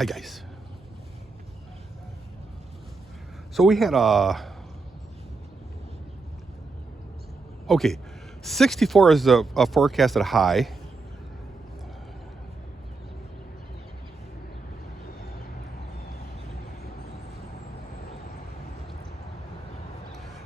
Hi guys. So we had okay, 64 is a forecasted high.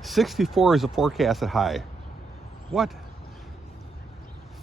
$64 is a forecasted high. What?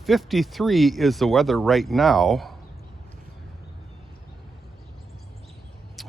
53 is the weather right now.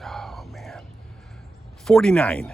Oh man. 49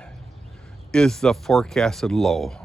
is the forecasted low.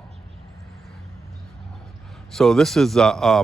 So this is a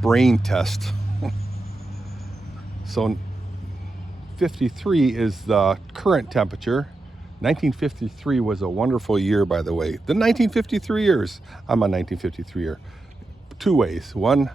brain test. So 53 is the current temperature. 1953 was a wonderful year, by the way. The 1953 years. I'm a 1953 year. Two ways. One,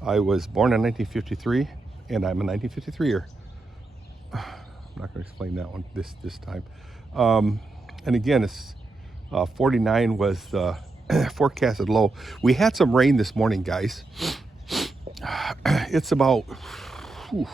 I was born in 1953, and I'm a 1953 year. I'm not going to explain that one this time. And again, it's 49 was the forecasted low. We had some rain this morning, guys. It's about, whew,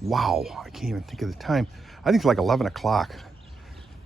wow, I can't even think of the time. I think it's like 11 o'clock.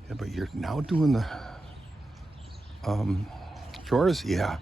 Yeah, but you're now doing the chores? Yeah,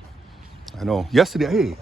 I know. Yesterday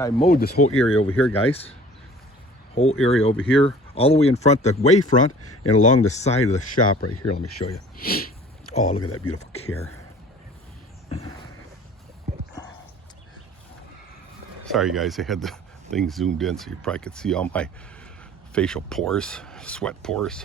I mowed this whole area over here, guys. Whole area over here, all the way in front, the way front, and along the side of the shop right here. Let me show you. Oh, look at that beautiful care. Sorry, guys, I had the thing zoomed in so you probably could see all my facial pores, sweat pores.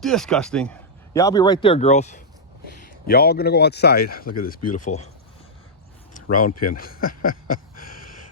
Disgusting. Yeah, I'll be right there, girls. Y'all gonna go outside. Look at this beautiful round pin.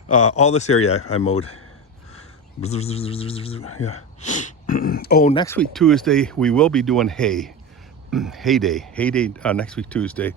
All this area I mowed. Yeah. Oh, next week Tuesday we will be doing hay. Hay day next week Tuesday.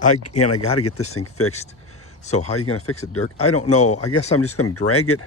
I got to get this thing fixed. So how are you gonna fix it, Dirk? I don't know. I guess I'm just gonna drag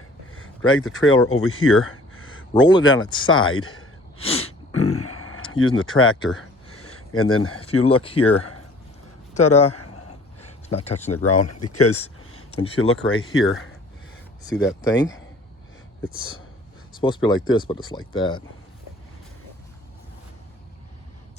the trailer over here, roll it on its side using the tractor, and then if you look here, ta-da, it's not touching the ground, because if you look right here, see that thing? It's supposed to be like this, but it's like that.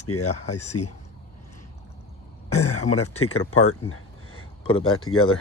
Yeah, I see. I'm gonna have to take it apart and put it back together.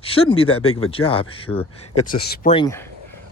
Shouldn't be that big of a job, sure. It's a spring,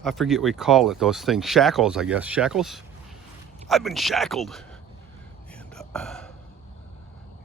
I forget what we call it, those things, shackles, I guess. Shackles? I've been shackled. And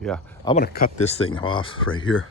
yeah, I'm gonna cut this thing off right here.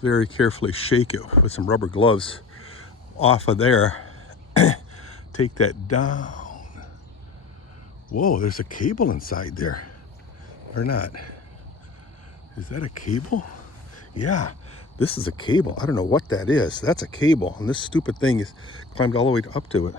Very carefully shake it with some rubber gloves off of there. Take that down. Whoa, there's a cable inside there. Or not. Is that a cable? Yeah, this is a cable. I don't know what that is. That's a cable, and this stupid thing is climbed all the way up to it.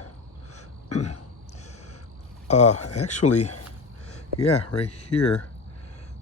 Actually, yeah, right here,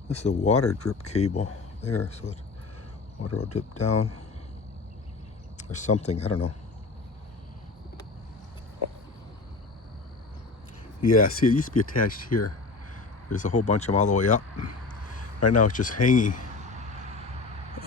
this is a water drip cable there, so water will drip down or something, I don't know. Yeah, see, it used to be attached here. There's a whole bunch of them all the way up. Right now it's just hanging.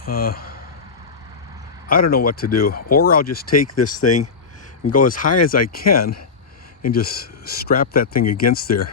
I don't know what to do, or I'll just take this thing and go as high as I can and just strap that thing against there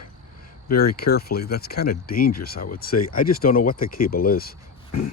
very carefully. That's kind of dangerous, I would say. I just don't know what that cable is. I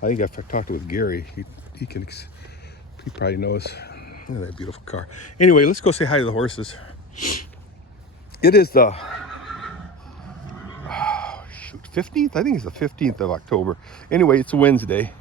think if I talked with Gary, he probably knows. Look at that beautiful car. Anyway, let's go say hi to the horses. It is the 15th? I think it's the 15th of October. Anyway, it's a Wednesday.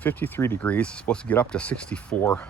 53 degrees. It's supposed to get up to 64.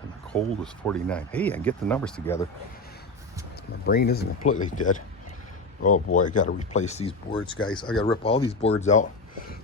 And the cold was 49. Hey, I can get the numbers together. My brain isn't completely dead. Oh boy, I gotta replace these boards, guys. I gotta rip all these boards out,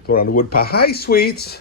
throw it on the wood pile. Hi, sweets!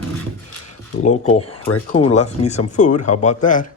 The local raccoon left me some food. How about that?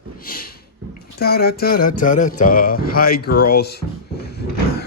Da da da da da da da. Hi, girls.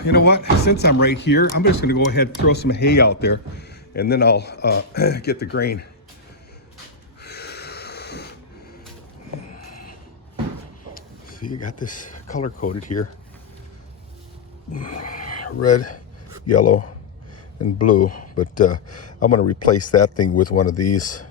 You know what? Since I'm right here, I'm just gonna go ahead and throw some hay out there, and then I'll get the grain. So you got this color coded here. Red, yellow, and blue, but I'm going to replace that thing with one of these.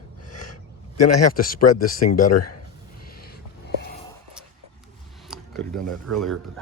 Then I have to spread this thing better. Could have done that earlier, but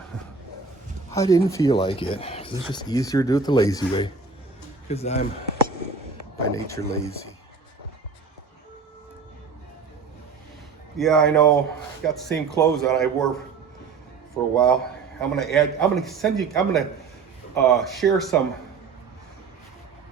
I didn't feel like it. It's just easier to do it the lazy way, because I'm by nature lazy. Yeah, I know. Got the same clothes on I wore for a while. I'm gonna share some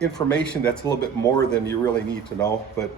information that's a little bit more than you really need to know, but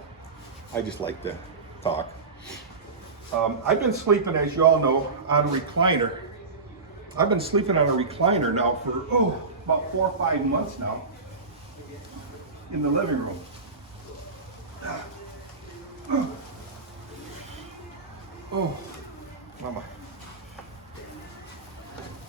I just like to talk. I've been sleeping, as you all know, on a recliner. I've been sleeping on a recliner now for about 4 or 5 months now in the living room. Oh, mama.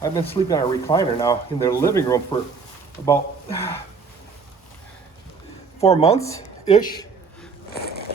I've been sleeping on a recliner now in the living room for about 4 months-ish.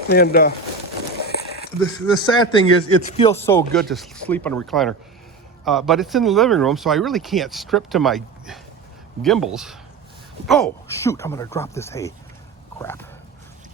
And the sad thing is, it feels so good to sleep on a recliner. But it's in the living room, so I really can't strip to my gimbals. Oh, shoot, I'm gonna drop this hay. Crap.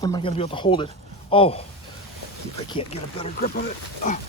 Am I gonna be able to hold it? Oh, see if I can't get a better grip of it. Oh.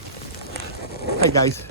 Hey guys.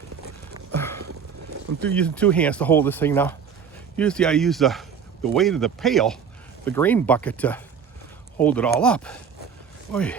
I'm using 2 hands to hold this thing now. Usually I use the weight of the pail, the grain bucket, to hold it all up. Oy.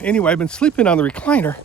Anyway, I've been sleeping on the recliner,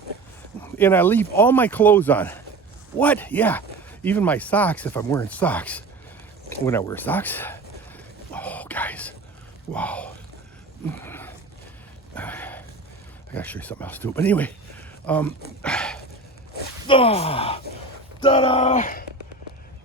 and I leave all my clothes on. What? Yeah, even my socks if I'm wearing socks. When I wear socks. Oh, guys. Wow. I gotta show you something else too. But anyway, da-da!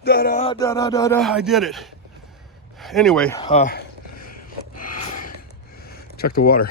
Da-da, da-da, da-da, I did it. Anyway, check the water.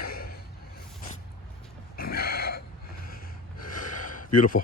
Beautiful.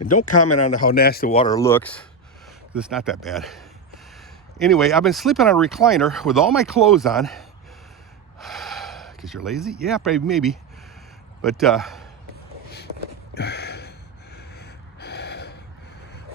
And don't comment on how nasty the water looks, because it's not that bad. Anyway, I've been sleeping on a recliner with all my clothes on. Because you're lazy? Yeah, maybe. But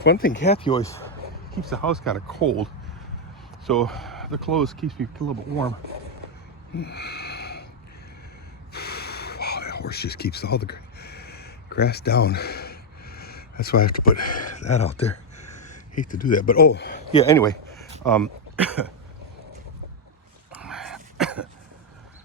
one thing, Kathy always keeps the house kind of cold, so the clothes keeps me a little bit warm. Wow, that horse just keeps all the grass down. That's why I have to put that out there. Hate to do that, but oh yeah. Anyway,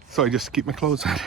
so I just keep my clothes on.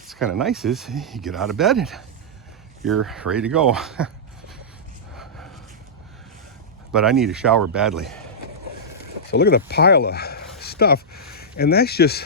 It's kind of nice is you get out of bed and you're ready to go. But I need a shower badly. So look at the pile of stuff, and that's just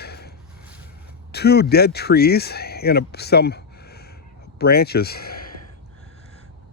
2 dead trees and some branches.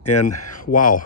And wow,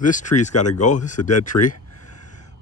this tree's got to go. This is a dead tree.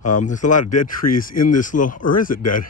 There's a lot of dead trees in this little, or is it dead?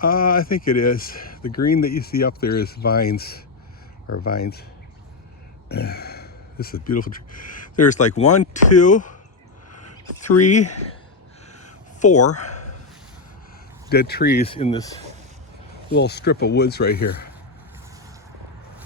I think it is. The green that you see up there is vines, or vines. This is a beautiful tree. There's like 1, 2, 3, 4 dead trees in this little strip of woods right here.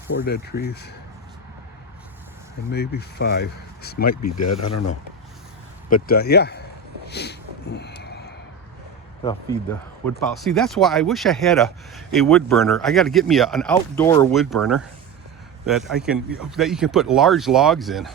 4 dead trees, and maybe 5. This might be dead, I don't know. But yeah, I'll feed the wood pile. See, that's why I wish I had a wood burner. I got to get me an outdoor wood burner that you can put large logs in.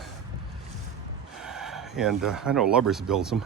And I know Lubbers builds them,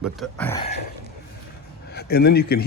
but and then you can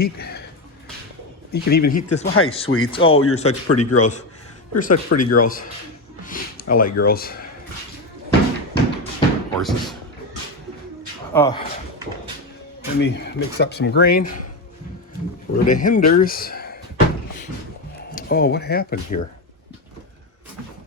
even heat this. Hi, sweets. Oh, you're such pretty girls. You're such pretty girls. I like girls. Horses. Let me mix up some grain for the hinders. Oh, what happened here?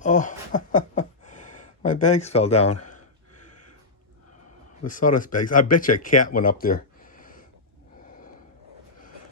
Oh, my bags fell down. The sawdust bags. I bet you a cat went up there.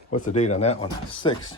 What's the date on that one? 6.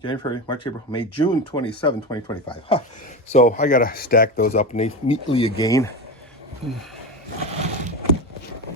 January, March, April, May, June 27, 2025. Huh. So I gotta stack those up neatly again.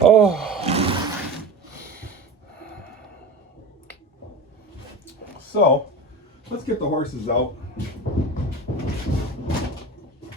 Oh. So let's get the horses out.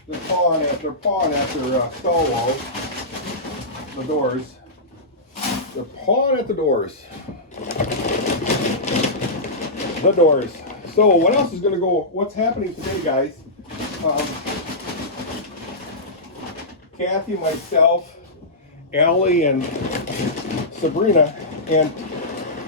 They're pawing at their stall walls. the doors. They're pawing at the doors. The doors. So what else is going to go? What's happening today, guys? Kathy, myself, Allie, and Sabrina, and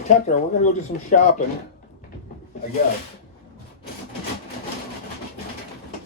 Tetra, we're going to go do some shopping, I guess.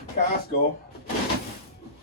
Costco,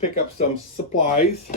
pick up some supplies,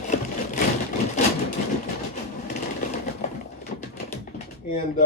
and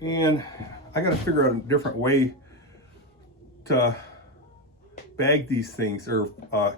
and I got to figure out a different way to bag these things, or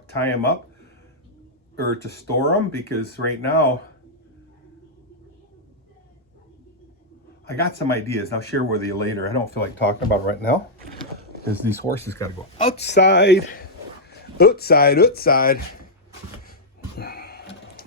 tie them up, or to store them, because right now I got some ideas. I'll share with you later. I don't feel like talking about it right now because these horses got to go outside. Outside.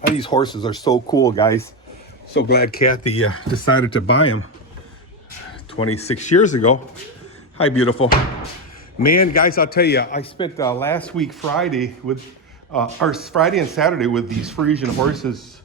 These horses are so cool, guys. So glad Kathy decided to buy them 26 years ago. Hi, beautiful. Man, guys, I'll tell you, I spent last week Friday with, or Friday and Saturday with these Frisian horses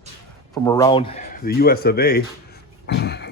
from around the US of A.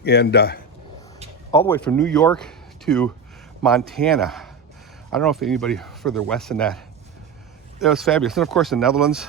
And all the way from New York to Montana. I don't know if anybody further west than that. That was fabulous. And of course, the Netherlands.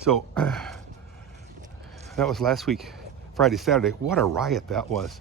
So that was last week, Friday, Saturday. What a riot that was.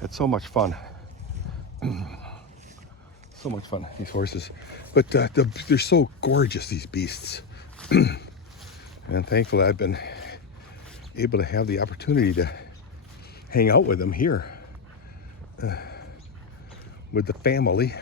Had so much fun. So much fun, these horses. But they're so gorgeous, these beasts. And thankfully, I've been able to have the opportunity to hang out with them here with the family.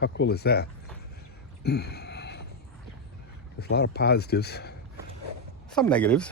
How cool is that? There's a lot of positives, some negatives,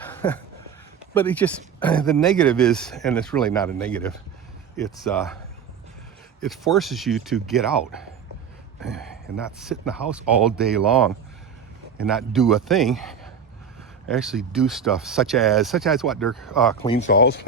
but it just, the negative is, and it's really not a negative, it's it forces you to get out and not sit in the house all day long and not do a thing. Actually do stuff such as what, Dirk? Clean stalls.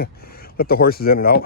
Let the horses in and out.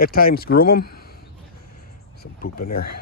At times groom them. Some poop in there.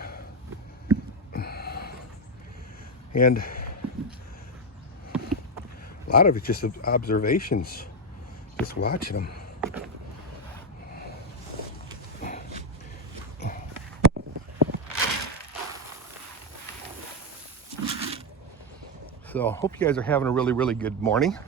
And a lot of it's just observations, just watching them. So I hope you guys are having a really, really good morning.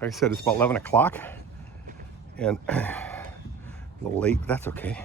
Like I said, it's about 11 o'clock and a little late, but that's okay.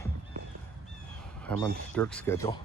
I'm on Dirk's schedule.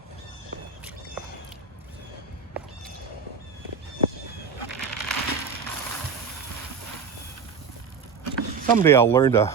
Someday I'll learn to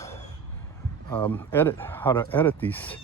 how to edit these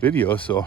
videos so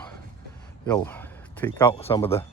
they'll take out some of the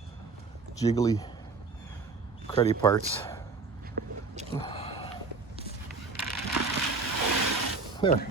jiggly, cruddy parts. There,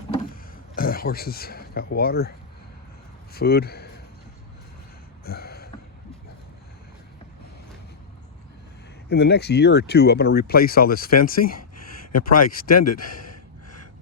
horses got water, food. In the next year or two, I'm going to replace all this fencing and probably extend it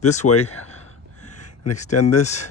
this way and extend this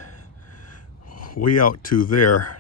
way out to there.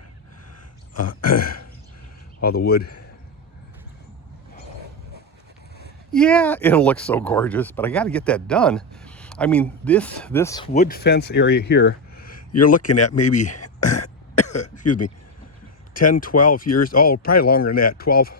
All the wood. Yeah, it'll look so gorgeous, but I got to get that done. I mean, this wood fence area here, you're looking at maybe, excuse me, 10, 12 years, oh, probably longer than that, 12,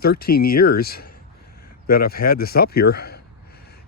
13 years that I've had this up here.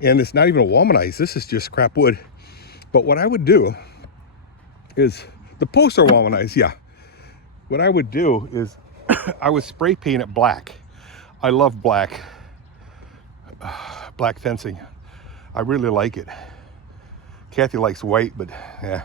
And it's not even a womanized, this is just scrap wood. But what I would do is, the posts are womanized, yeah. What I would do is, I would spray paint it black. I love black fencing. I really like it. Kathy likes white, but yeah,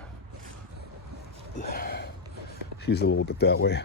she's a little bit that way.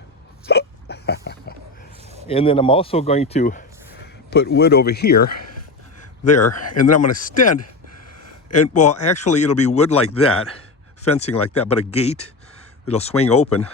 And then I'm also going to put wood over here, there, and then I'm going to extend, and well, actually it'll be wood like that, fencing like that, but a gate that'll swing open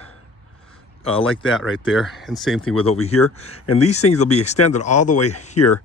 like that right there, and same thing with over here. And these things will be extended all the way here,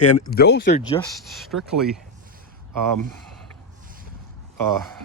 and those are just strictly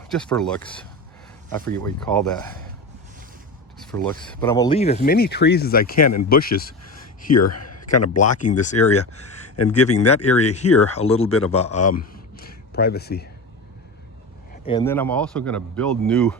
just for looks. I forget what you call that. Just for looks. But I'm gonna leave as many trees as I can and bushes here, kind of blocking this area and giving that area here a little bit of a privacy. And then I'm also gonna build new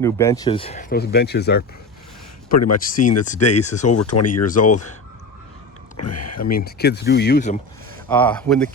benches. Those benches are pretty much seen its days. It's over 20 years old. I mean, kids do use them. When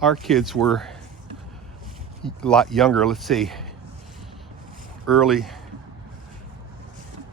our kids were a lot younger, let's say early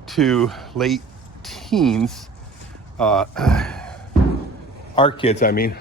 to late teens, our kids, I mean,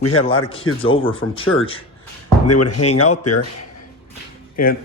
we had a lot of kids over from church, and they would hang out there and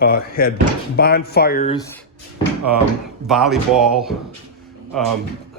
had bonfires, volleyball,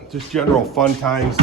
just general fun times.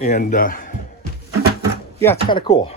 And yeah, it's kind of cool.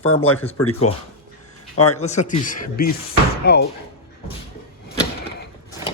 Farm life is pretty cool. All right, let's let these beasts out.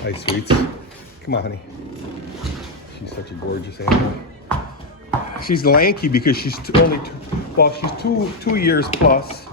Hi, sweets. Come on, honey. She's such a gorgeous animal. She's lanky because she's only she's two years plus.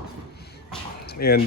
And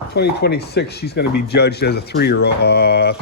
2026, she's going to be judged as a three-year-old, or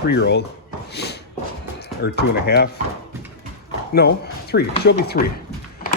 2.5. No, 3. She'll be 3.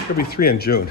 She'll be 3 in June.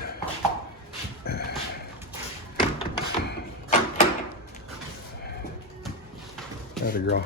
Atta girl.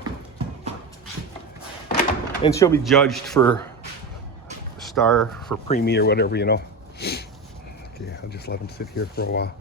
And she'll be judged for star, for preemie or whatever, you know. Okay, I'll just let them sit here for a while.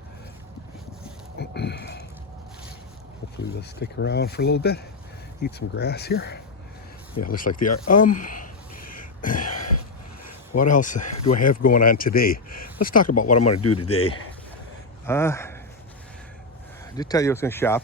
Hopefully they'll stick around for a little bit. Eat some grass here. Yeah, looks like they are. What else do I have going on today? Let's talk about what I'm going to do today. I did tell you I was going to shop.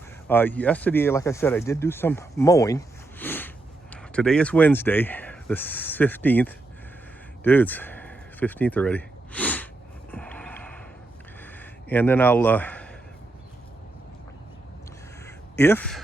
Yesterday, like I said, I did do some mowing. Today is Wednesday, the 15th. Dudes, 15th already. And then I'll, if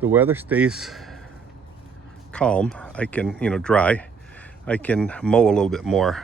the weather stays calm, I can, dry, I can mow a little bit more,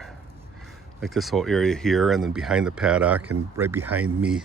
like this whole area here, and then behind the paddock and right behind me.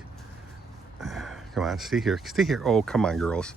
Come on, stay here, stay here. Oh, come on, girls.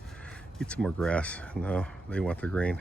Eat some more grass. No, they want the grain.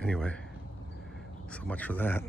Anyway, so much for that.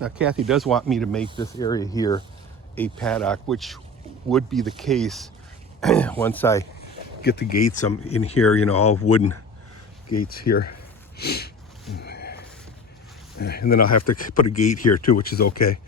Now, Kathy does want me to make this area here a paddock, which would be the case once I get the gates in here, all wooden gates here. And then I'll have to put a gate here too, which is okay.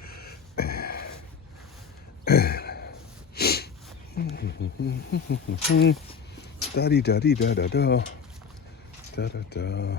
Da-dee-da-dee-da-da-da. Da-da-da.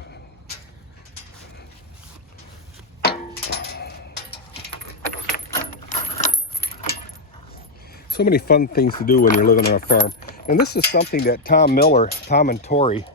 So many fun things to do when you're living on a farm. And this is something that Tom and Tori,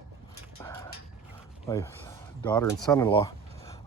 my daughter and son-in-law,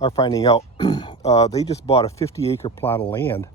are finding out. They just bought a 50-acre plot of land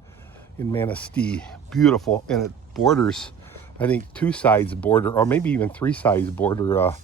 in Manistee. Beautiful. And it borders, I think, 2 sides border, or maybe even 3 sides border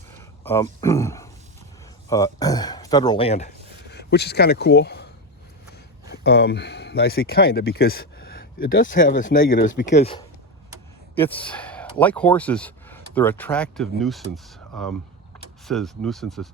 federal land, which is kind of cool. I say kind of because it does have its negatives, because it's like horses, they're attractive nuisance. Says nuisances.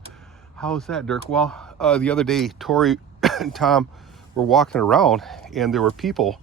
How is that, Dirk? Well, the other day, Tori and Tom were walking around, and there were people,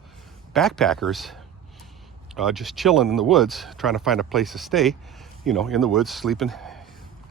backpackers, just chilling in the woods, trying to find a place to stay, in the woods, sleeping,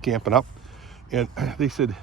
camping up. And they said,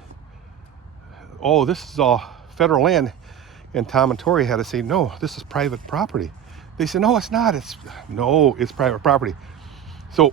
oh, this is all federal land. And Tom and Tori had to say, no, this is private property. They said, no, it's not. It's private property. So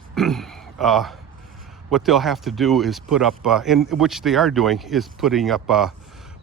what they'll have to do is put up, in which they are doing, is putting up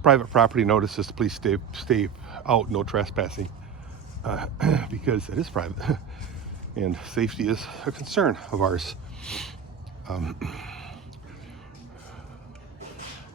private property notices. Please stay out, no trespassing, because it is private, and safety is a concern of ours.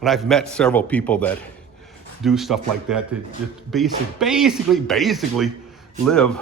And I've met several people that do stuff like that. That just basically live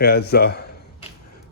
as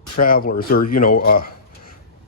travelers, or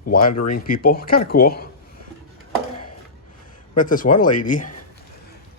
wandering people. Kind of cool. Met this one lady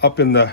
up in the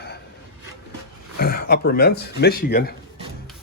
Upper Michigan,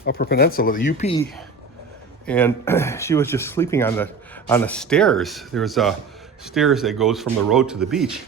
Upper Peninsula, the UP, and she was just sleeping on the stairs. There's a stairs that goes from the road to the beach,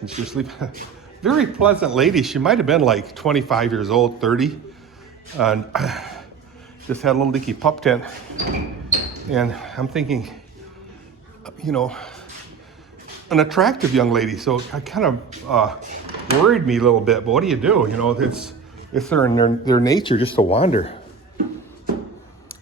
and she was sleeping. Very pleasant lady. She might have been like 25 years old, 30, and just had a little dinky pup tent. And I'm thinking, you know, an attractive young lady. So I kind of worried me a little bit. But what do? You know, it's their nature just to wander.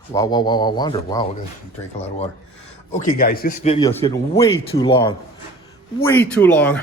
Wow, wander. Wow, we're gonna drink a lot of water. Okay, guys, this video is getting way too long. Way too long.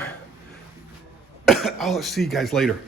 I'll see you guys later.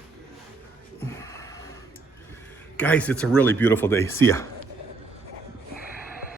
Guys, it's a really beautiful day. See ya.